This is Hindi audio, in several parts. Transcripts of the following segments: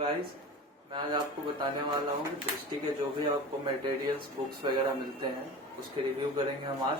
गाइस, मैं आज आपको बताने वाला हूँ कि दृष्टि के जो भी आपको मटेरियल्स बुक्स वगैरह मिलते हैं उसके रिव्यू करेंगे हम आज।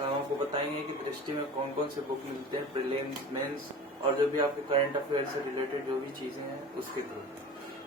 और हम आपको बताएंगे कि दृष्टि में कौन कौन से बुक मिलते हैं, प्रीलिम्स, मेंस और जो भी आपके करंट अफेयर से रिलेटेड जो भी चीज़ें हैं उसके थ्रू।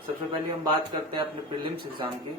सबसे पहले हम बात करते हैं अपने प्रीलिम्स एग्जाम की।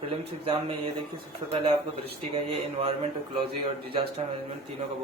प्रीलिम्स एग्जाम में ये देखिए, सबसे पहले आपको दृष्टि का ये एनवायरमेंट, इकोलॉजी और डिजास्टर मैनेजमेंट तीनों का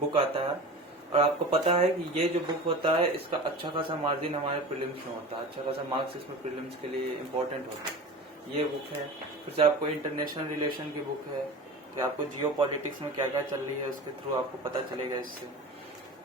बुक आता है। और आपको पता है कि ये जो बुक होता है इसका अच्छा खासा मार्जिन हमारे प्रीलिम्स में होता है, अच्छा खासा मार्क्स इसमें प्रीलिम्स के लिए इम्पोर्टेंट होता है। ये बुक है। फिर से आपको इंटरनेशनल रिलेशन की बुक है कि आपको जियो पॉलिटिक्स में क्या क्या चल रही है उसके थ्रू आपको पता चलेगा इससे।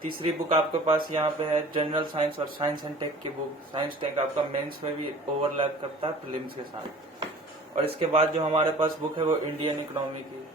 तीसरी बुक आपके पास यहाँ पे है जनरल साइंस और साइंस एंड टेक की बुक। साइंस टेक आपका मेंस में भी ओवरलैप करता है प्रीलिम्स के साथ। और इसके बाद जो हमारे पास बुक है वो इंडियन इकोनॉमी की।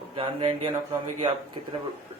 तो जान रहे इंडियन इकोनॉमी की आप कितने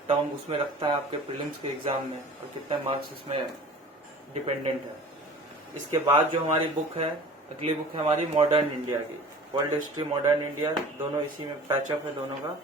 टर्म उसमें रखता है आपके प्रीलिम्स के एग्जाम में और कितने मार्क्स इसमें डिपेंडेंट है। इसके बाद जो हमारी बुक है, अगली बुक है हमारी मॉडर्न इंडिया की। वर्ल्ड हिस्ट्री, मॉडर्न इंडिया दोनों इसी में पैचअप है दोनों का।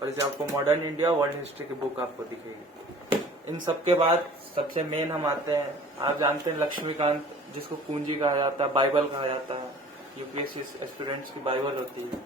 और इसे आपको मॉडर्न इंडिया, वर्ल्ड हिस्ट्री की बुक आपको दिखेगी। इन सब के बाद सबसे मेन हम आते हैं, आप जानते हैं लक्ष्मीकांत, जिसको कुंजी कहा जाता है, बाइबल कहा जाता है, यूपीएससी एस्पिरेंट्स की बाइबल होती है।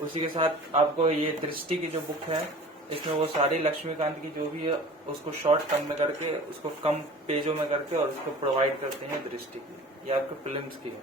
उसी के साथ आपको ये दृष्टि की जो बुक है, इसमें वो सारी लक्ष्मीकांत की जो भी है उसको शॉर्ट टर्म में करके, उसको कम पेजों में करके और उसको प्रोवाइड करते हैं दृष्टि की। ये आपके फिल्म्स की है।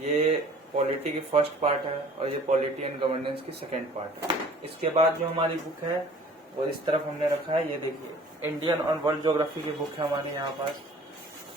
ये पॉलिटी की फर्स्ट पार्ट है और ये पॉलिटी एंड गवर्नेंस की सेकेंड पार्ट है। इसके बाद जो हमारी बुक है वो इस तरफ हमने रखा है, ये देखिए इंडियन और वर्ल्ड ज्योग्राफी की बुक है हमारे यहाँ पास।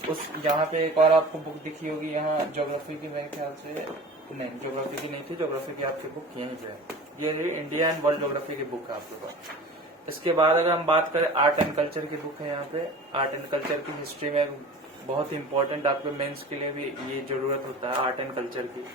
उस यहाँ पे एक और आपको बुक दिखी होगी, यहाँ ज्योग्राफी की मेरे ख्याल से नहीं, ज्योग्राफी की नहीं थी, ज्योग्राफी की आपकी बुक यहीं जो है ये इंडिया एंड वर्ल्ड ज्योग्राफी की बुक है आपके पास। इसके बाद अगर हम बात करें आर्ट एंड कल्चर की बुक है यहाँ पे। आर्ट एंड कल्चर की हिस्ट्री में बहुत इंपॉर्टेंट आपके मेंस के लिए भी ये जरूरत होता है आर्ट एंड कल्चर की,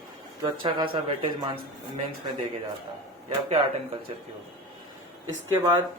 तो अच्छा खासा वेटेज मेंस में देके जाता है। ये आपके आर्ट एंड कल्चर की होगी। इसके बाद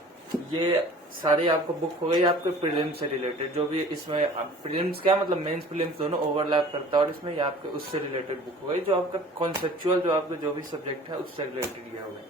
ये सारी आपको बुक हो गई आपके प्रीलिम्स से रिलेटेड, जो भी इसमें प्रीलिम्स क्या मतलब मेंस प्रीलिम्स दोनों ओवरलैप करता है। और इसमें ये आपके उससे रिलेटेड बुक हो गई, जो आपका कॉन्सेप्चुअल जो आपके जो भी सब्जेक्ट है उससे रिलेटेड ये हो गए।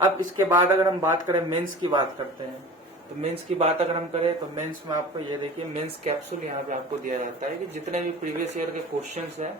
अब इसके बाद अगर हम बात करें मेंस की बात करते हैं, तो मेंस की बात अगर हम करें तो मेंस में आपको ये देखिए मेंस कैप्सूल यहाँ पे आपको दिया जाता है कि जितने भी प्रीवियस ईयर के क्वेश्चंस हैं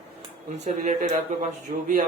उनसे रिलेटेड आपके पास जो भी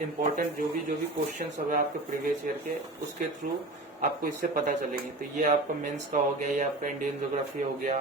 इम्पोर्टेंट जो भी क्वेश्चंस हो आपके प्रीवियस ईयर के, उसके थ्रू आपको इससे पता चलेगी। तो ये आपका मेंस का हो गया, ये आपका इंडियन ज्योग्राफी हो गया,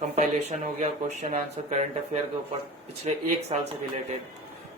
कंपाइलेशन हो गया, क्वेश्चन आंसर करंट अफेयर के ऊपर पिछले एक साल से रिलेटेड।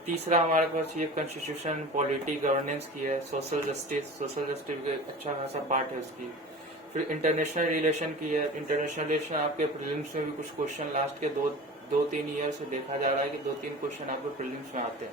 तीसरा हमारे पास ये कॉन्स्टिट्यूशन, पॉलिटी, गवर्नेंस की है। सोशल जस्टिस के अच्छा खासा पार्ट है उसकी। फिर इंटरनेशनल रिलेशन की है। इंटरनेशनल रिलेशन आपके प्रीलिम्स में भी कुछ क्वेश्चन लास्ट के दो तीन ईयर से देखा जा रहा है कि 2-3 क्वेश्चन आपके प्रीलिम्स में आते हैं।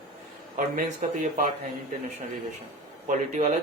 और मेंस का तो ये पार्ट है इंटरनेशनल रिलेशन। पॉलिटी वाला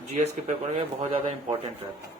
जीएस के पेपर में बहुत ज्यादा इंपॉर्टेंट रहता है।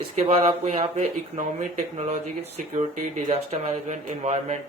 इसके बाद आपको यहाँ पे इकोनॉमी, टेक्नोलॉजी की, सिक्योरिटी, डिजास्टर मैनेजमेंट, एनवायरमेंट,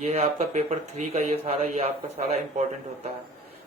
ये है आपका पेपर 3 का। ये आपका सारा इंपॉर्टेंट होता है।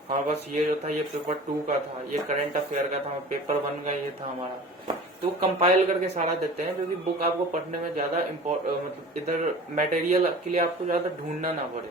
हाँ, बस ये जो था ये पेपर 2 का था, ये करंट अफेयर का था, पेपर 1 का ये था हमारा। तो कंपाइल करके सारा देते हैं, क्योंकि बुक आपको पढ़ने में ज्यादा मतलब इधर मटेरियल के लिए आपको ज्यादा ढूंढना ना पड़े।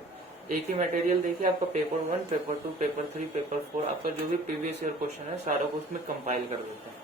एक ही मटेरियल देखिए, आपका पेपर 1, पेपर 2, पेपर 3, पेपर 4, आपका जो भी प्रीवियस ईयर क्वेश्चन है सारा को उसमें कंपाइल कर देते हैं।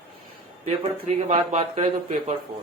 पेपर 3 के बाद बात करें तो पेपर 4,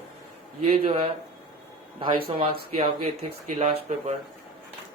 ये जो है 250 मार्क्स की आपके इथिक्स की लास्ट पेपर।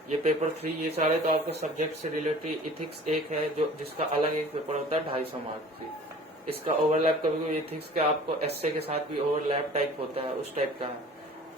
ये पेपर 3, ये सारे तो आपके सब्जेक्ट से रिलेटेड। इथिक्स एक है जो जिसका अलग एक पेपर होता है 250 मार्क्स की। इसका ओवरलैप कभी इथिक्स के आपको एसए के साथ भी ओवरलैप टाइप होता है, उस टाइप का है।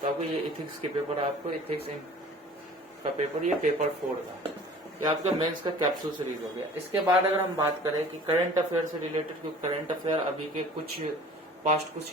तो आपको ये इथिक्स के पेपर, आपको इथिक्स का पेपर, ये पेपर 4 का, ये आपका मेंस का कैप्सूल सीरीज हो गया। इसके बाद अगर हम बात करें कि करंट अफेयर से रिलेटेड, क्योंकि करंट अफेयर अभी के कुछ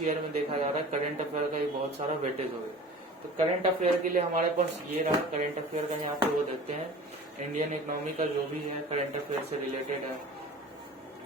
ईयर में देखा जा रहा है करंट अफेयर का ही बहुत सारा वेटेज हो गया। तो करंट अफेयर के लिए हमारे पास ये रहा, करंट अफेयर का यहाँ पे वो देते हैं इंडियन इकोनॉमी का जो भी है करंट अफेयर से रिलेटेड है।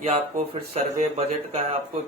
या आपको फिर सर्वे, बजट का है। आपको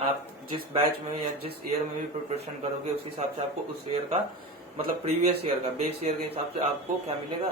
आप जिस बैच में या जिस ईयर में भी प्रिपरेशन करोगे उस हिसाब से आपको उस ईयर का मतलब प्रीवियस ईयर का बेस ईयर के हिसाब से आपको क्या मिलेगा,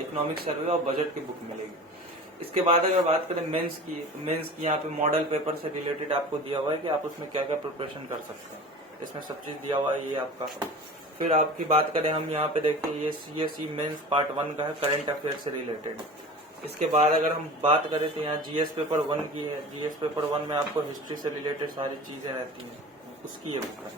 इकोनॉमिक सर्वे और बजट की बुक मिलेगी। इसके बाद अगर बात करें मेंस की, तो मेंस की यहाँ पे मॉडल पेपर से रिलेटेड आपको दिया हुआ है कि आप उसमें क्या क्या प्रिपरेशन कर सकते हैं, इसमें सब चीज दिया हुआ है ये आपका। फिर आपकी बात करें हम यहाँ पे देखिए, ये CSE मेंस पार्ट 1 का है करंट अफेयर से रिलेटेड। इसके बाद अगर हम बात करें तो यहाँ जीएस पेपर 1 की है। जीएस पेपर 1 में आपको हिस्ट्री से रिलेटेड सारी चीजें रहती हैं, उसकी ये बुक है।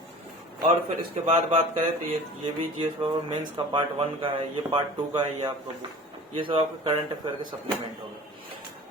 और फिर इसके बाद बात करें तो ये भी जीएस पेपर मेंस का पार्ट 1 का है, ये पार्ट 2 का है, ये आपका बुक। ये सब आपके करंट अफेयर के सप्लीमेंट हो गए।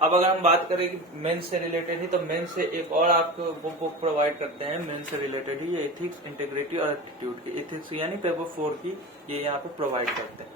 अब अगर हम बात करें कि मेंस से रिलेटेड ही, तो मेंस से एक और आपको बुक प्रोवाइड करते हैं मेंस से रिलेटेड ही, ये एथिक्स, इंटीग्रिटी और एप्टीट्यूड की। एथिक्स यानी पेपर 4 की ये यहाँ पे प्रोवाइड करते हैं।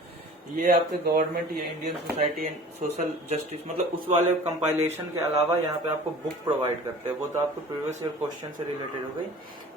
ये आपके गवर्नमेंट, ये Indian society and social justice, मतलब उस वाले कंपाइलेशन के अलावा यहाँ पे आपको बुक प्रोवाइड करते हैं। वो तो आपको प्रीवियस ईयर क्वेश्चन से रिलेटेड हो गई।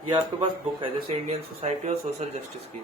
ये आपके पास बुक है जैसे इंडियन सोसाइटी और सोशल जस्टिस की।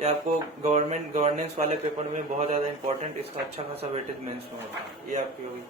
ये आपको गवर्नमेंट गवर्नेंस वाले पेपर में बहुत ज्यादा इंपॉर्टेंट, इसका अच्छा खासा वेटेज मेंस में होता है। ये आपकी होगी।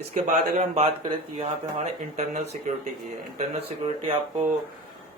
इसके बाद अगर हम बात करें तो यहाँ पे हमारे इंटरनल सिक्योरिटी की है। इंटरनल सिक्योरिटी आपको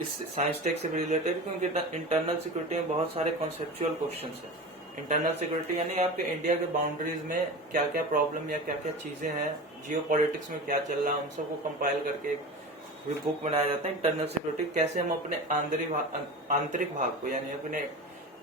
इस साइंस टेक से रिलेटेड, क्योंकि इंटरनल सिक्योरिटी में बहुत सारे कॉन्सेप्चुअल क्वेश्चंस हैं। इंटरनल सिक्योरिटी यानी आपके इंडिया के बाउंड्रीज में क्या क्या प्रॉब्लम या क्या क्या चीजें हैं, जियो पॉलिटिक्स में क्या चल रहा है, उन सबको कंपाइल करके एक बुक बनाया जाता है। इंटरनल सिक्योरिटी कैसे हम अपने आंतरिक भाग को, यानी अपने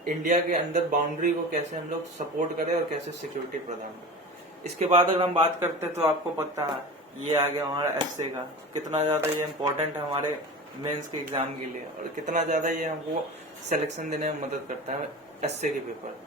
इंडिया के अंदर बाउंड्री को कैसे हम लोग सपोर्ट करें और कैसे सिक्योरिटी प्रदान करें। इसके बाद अगर हम बात करते हैं तो आपको पता है ये आ गया हमारा एसए का, कितना ज्यादा ये इम्पोर्टेंट है हमारे मेंस के एग्जाम के लिए, और कितना ज्यादा ये हमको सिलेक्शन देने में मदद करता है एसए के पेपर।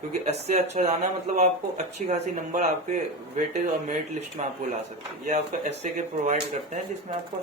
क्योंकि एसए अच्छा जाना मतलब आपको अच्छी खासी नंबर आपके वेटेज और मेरिट लिस्ट में आपको ला सकते हैं। ये आपको एसए के प्रोवाइड करते हैं, जिसमें आपको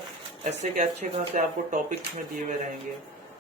एसए के अच्छे खासे आपको टॉपिक्स में दिए हुए रहेंगे।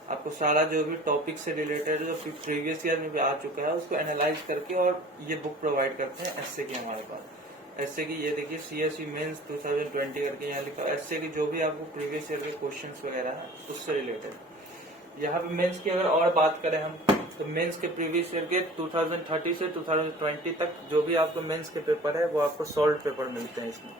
आपको सारा जो भी टॉपिक से रिलेटेड जो प्रीवियस ईयर में भी आ चुका है उसको एनालाइज करके और ये बुक प्रोवाइड करते हैं एसए की हमारे पास। एसए की ये देखिए सीएसई मेंस 2020 करके यहाँ लिखा। एसए की जो भी आपको प्रीवियस ईयर के क्वेश्चंस वगैरह है उससे रिलेटेड। यहाँ पे मेंस की अगर और बात करें हम, तो मेंस के प्रीवियस ईयर के 2030 से 2020 तक जो भी आपको मेंस के पेपर है वो आपको सॉल्व पेपर मिलते हैं। इसमें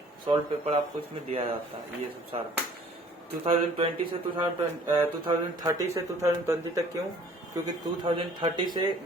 सॉल्व पेपर आपको इसमें दिया जाता है। ये सब सारा 2030 से 2020 तक क्यों? क्योंकि 2030 से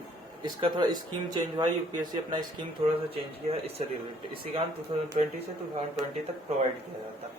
इसका थोड़ा स्कीम चेंज हुआ, यूपीएससी अपना स्कीम थोड़ा सा चेंज किया है इससे रिलेटेड। इसी कारण 2020 से 2020 तक प्रोवाइड किया जाता है।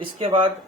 इसके बाद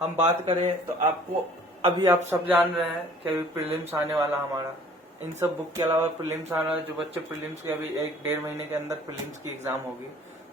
हम बात करें तो आपको अभी आप सब जान रहे हैं कि अभी प्रीलिम्स आने वाला हमारा। इन सब बुक के अलावा प्रीलिम्स आने वाले जो बच्चे प्रीलिम्स के अभी 1-1.5 महीने के अंदर प्रीलिम्स की एग्जाम होगी,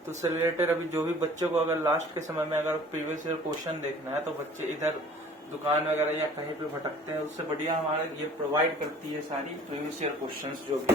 तो उससे रिलेटेड अभी जो भी बच्चों को अगर लास्ट के समय में अगर प्रीवियस ईयर क्वेश्चन देखना है तो बच्चे इधर दुकान वगैरह या कहीं पे भटकते हैं, उससे बढ़िया हमारे ये प्रोवाइड करती है सारी प्रीवियस ईयर क्वेश्चंस जो भी।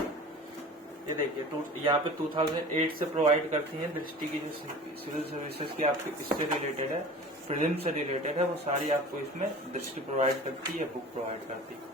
ये देखिए यहाँ पे 2008 से प्रोवाइड करती है दृष्टि की, जो सिविल सर्विसेज की आपकी इससे रिलेटेड है, प्रीलिम्स से रिलेटेड है, वो सारी आपको इसमें दृष्टि प्रोवाइड करती है, बुक प्रोवाइड करती है।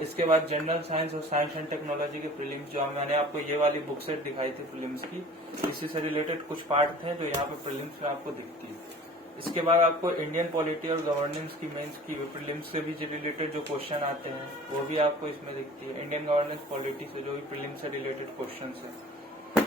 इसके बाद जनरल साइंस और साइंस एंड टेक्नोलॉजी के प्रीलिम्स, जो मैंने आपको ये वाली बुक सेट दिखाई थी प्रीलिम्स की, इसी से रिलेटेड कुछ पार्ट थे जो यहाँ पे प्रीलिम्स में आपको दिखती है। इसके बाद आपको इंडियन पॉलिटी और गवर्नेंस की मेंस की प्रीलिम्स से भी रिलेटेड जो क्वेश्चन आते हैं वो भी आपको इसमें दिखती है। इंडियन गवर्नेंस पॉलिटी से जो भी प्रीलिम्स से रिलेटेड क्वेश्चन है।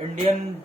इंडियन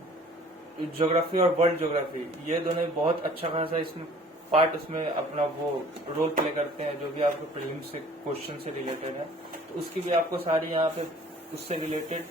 ज्योग्राफी और वर्ल्ड ज्योग्राफी, ये दोनों बहुत अच्छा खासा इसमें पार्ट उसमें अपना वो रोल प्ले करते हैं, जो भी आपको प्रीलिम्स से क्वेश्चन से रिलेटेड है। तो उसकी भी आपको सारी यहाँ पे उससे रिलेटेड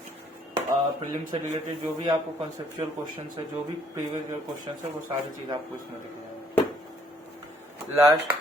प्रीलिम्स से रिलेटेड जो भी आपको कॉन्सेप्चुअल क्वेश्चन है, जो भी प्रीवियस ईयर क्वेश्चन है, वो सारी चीज आपको इसमें दिख जाएगी। लास्ट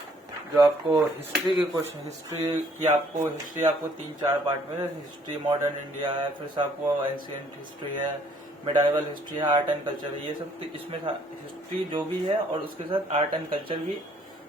जो आपको हिस्ट्री के क्वेश्चन, हिस्ट्री आपको 3-4 पार्ट में, हिस्ट्री मॉडर्न इंडिया है, फिर आपको एंशिएंट हिस्ट्री है, मिडाइवल हिस्ट्री है, आर्ट एंड कल्चर है, ये सब इसमें हिस्ट्री जो भी है और उसके साथ आर्ट एंड कल्चर भी।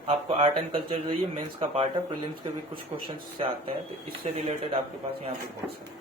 आपको आर्ट एंड कल्चर जो ये मेंस का पार्ट है, प्रीलिम्स के भी कुछ क्वेश्चन से आते हैं, तो इससे रिलेटेड आपके पास यहाँ पे बुक्स है।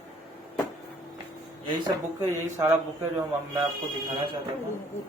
यही सब बुक है, यही सारा बुक है जो मैं आपको दिखाना चाहता था।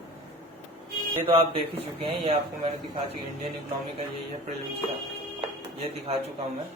ये तो आप देख ही चुके हैं, ये आपको मैंने दिखा चुकी इंडियन इकोनॉमी का, यही है प्रीलिम्स का, ये दिखा चुका हूँ मैं।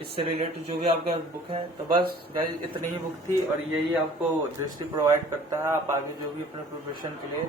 इससे रिलेटेड जो भी आपका बुक है, तो बस गाइस इतनी ही बुक थी और यही आपको दृष्टि प्रोवाइड करता है। आप आगे जो भी अपने प्रिपरेशन के लिए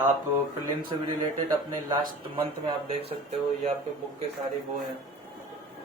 आप प्रीलिम्स से भी रिलेटेड अपने लास्ट मंथ में आप देख सकते हो, ये आपके बुक के सारे वो हैं,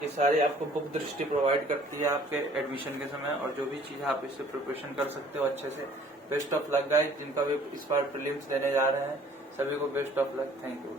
ये सारी आपको बुक दृष्टि प्रोवाइड करती है आपके एडमिशन के समय, और जो भी चीज आप इससे प्रिपरेशन कर सकते हो अच्छे से। बेस्ट ऑफ लक गाइस, जिनका भी इस बार प्रीलिम्स देने जा रहे हैं सभी को best of luck. Thank you.